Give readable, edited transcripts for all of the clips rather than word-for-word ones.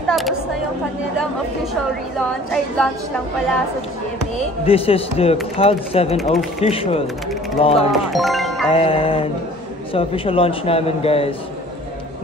natapos na yung kanilang official relaunch, ay launch lang pala sa GMA. This is the Cloud 7 official launch. And sa official launch namin guys,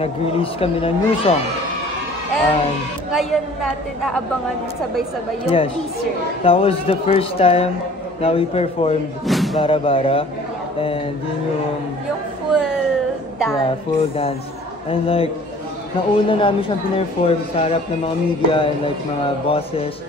nag-release kami ng new song. And ngayon natin aabangan sabay-sabay yung teaser. That was the first time na we performed Bara Bara. And yun yung full dance. Yeah, full dance. And like, nauna namin siyang pinerform sa harap ng mga media and like mga bosses.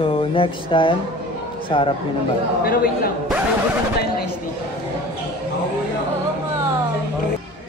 So next time, sa harap nyo naman. Pero wait lang, nagubusan tayo ng SD.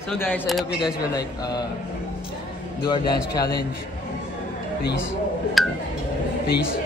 So guys, I hope you guys will like do our dance challenge. Please. Please.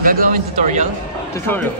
Gagawin tutorial? Tutorial.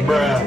Bruh.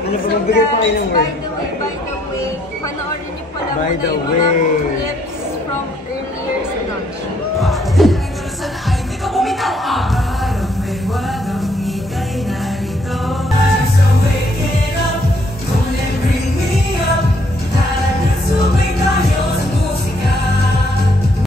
Ano pa magbigay pa kayo ng word? By the way, panoorin niyo pala muna yung mga clips from earlier sa launch.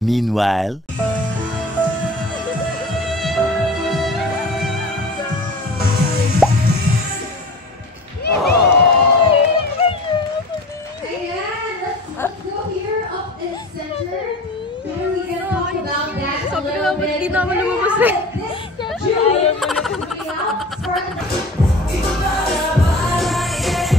Meanwhile, Hindi na ako lumabas na.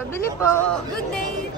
Pabili po. Good day.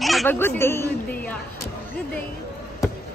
Have a good day. Good day, Good day.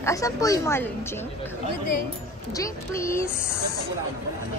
Asan po yung mga drink? Good day. Drink, please.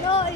No,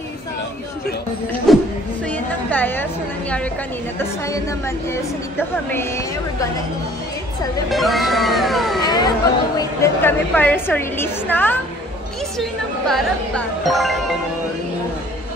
so, yun lang guys. So, nangyari kanina. Tapos ngayon naman is, dito kami. We're gonna eat, celebrate. And mag-wait din kami para sa release na teaser ng Bara Bara.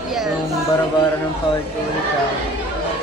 Yes. Yung Bara Bara ng Power to ulit.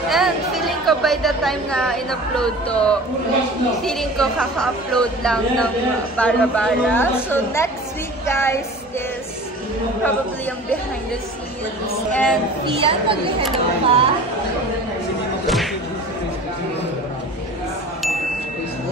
And feeling ko by the time na in-upload to, feeling ko kaka-upload lang ng Bara Bara. So next week guys is probably yung behind the scenes. And Ian, mag-hello ka.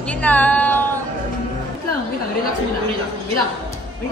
Yun na. Wait lang, relax muna. Wait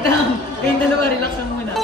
lang. Kayong dalawa, relax lang muna. 1,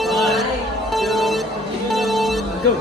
2, go!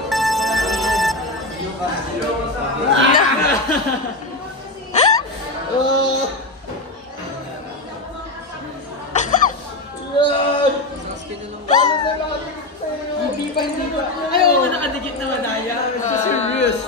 Ayaw ko nakadikit na madaya. Serious.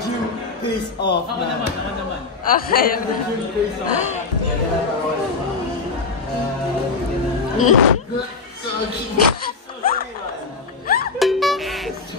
Jim, face off. Ako naman. Okay. Jim, face off.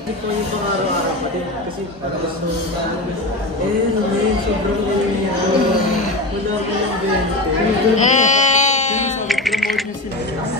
Hindi ko yung pang-araw-araw pa din kasi sobrang wala ko ng 20.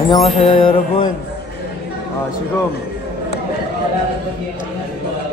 안녕하세요 여러분. 지금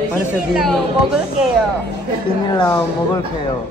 ano sabihin mo? Mogul kayo. Pinilaw mogul kayo.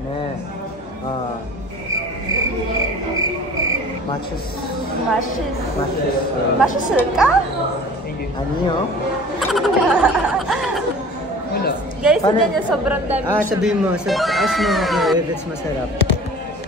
네. Mashisulka? 아니요. Guys, hindi niya sobrang dami. Sabihin mo, ask mo ako if it's masarap.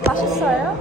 Mashisaya?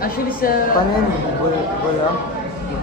Actually sa... Paano yun? Bula?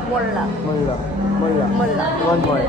Mulla. One more.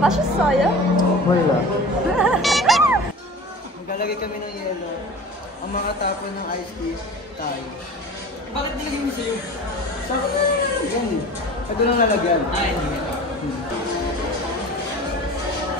Mashisaya? Mulla. Maglalagay kami ng yelo. Ang mga tapon ng iced tea, tayo. Bakit nilagay mo sa'yo? Ito lang nalagyan. Hindi.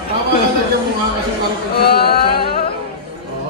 Nakakalagyan mo nga kasi parang pagkakas.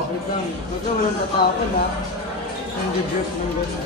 Wait lang. Huwag ka walang tatapon ha. Ang drip ng gano'n.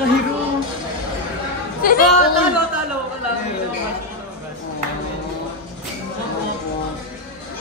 nakahiro. Talo ko lang.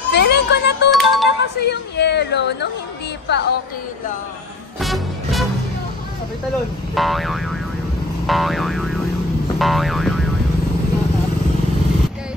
Feeling ko natunaw na kasi yung yellow nung hindi pa okay lang. Sabay talon.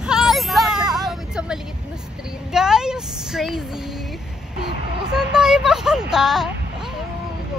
Hi, Sam! With sa maliit na street. Guys! Crazy. People. Saan tayo papunta?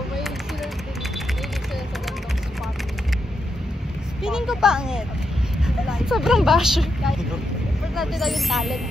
May sila sa gandang spot. Feeling ko pangit. Sobrang basher. Pero natin lang yung talent.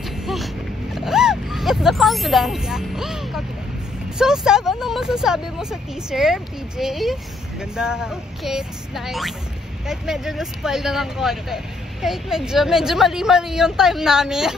It's the confidence. Yeah, confidence. So, Sab, anong masasabi mo sa teaser, PJ? Ganda. Okay, it's nice. Kahit medyo na-spoil na ng konti. Kahit medyo mali-mali yung time namin.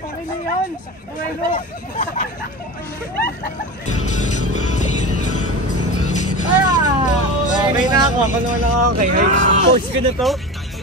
Pare na yan! Bueno! Okay na ako. Ako naman ako okay. Post ko na to.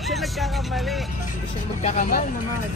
Siya nagkakamali. Siya magkakamali naman.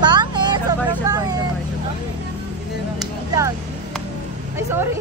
Pangit! Sobrang pangit! Vlog. Ay, sorry.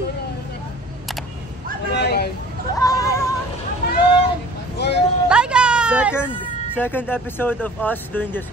Bye, guys! Second episode of us doing this.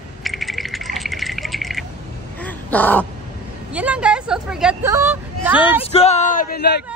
Yun lang, guys. Don't forget to like, Subscribe and like.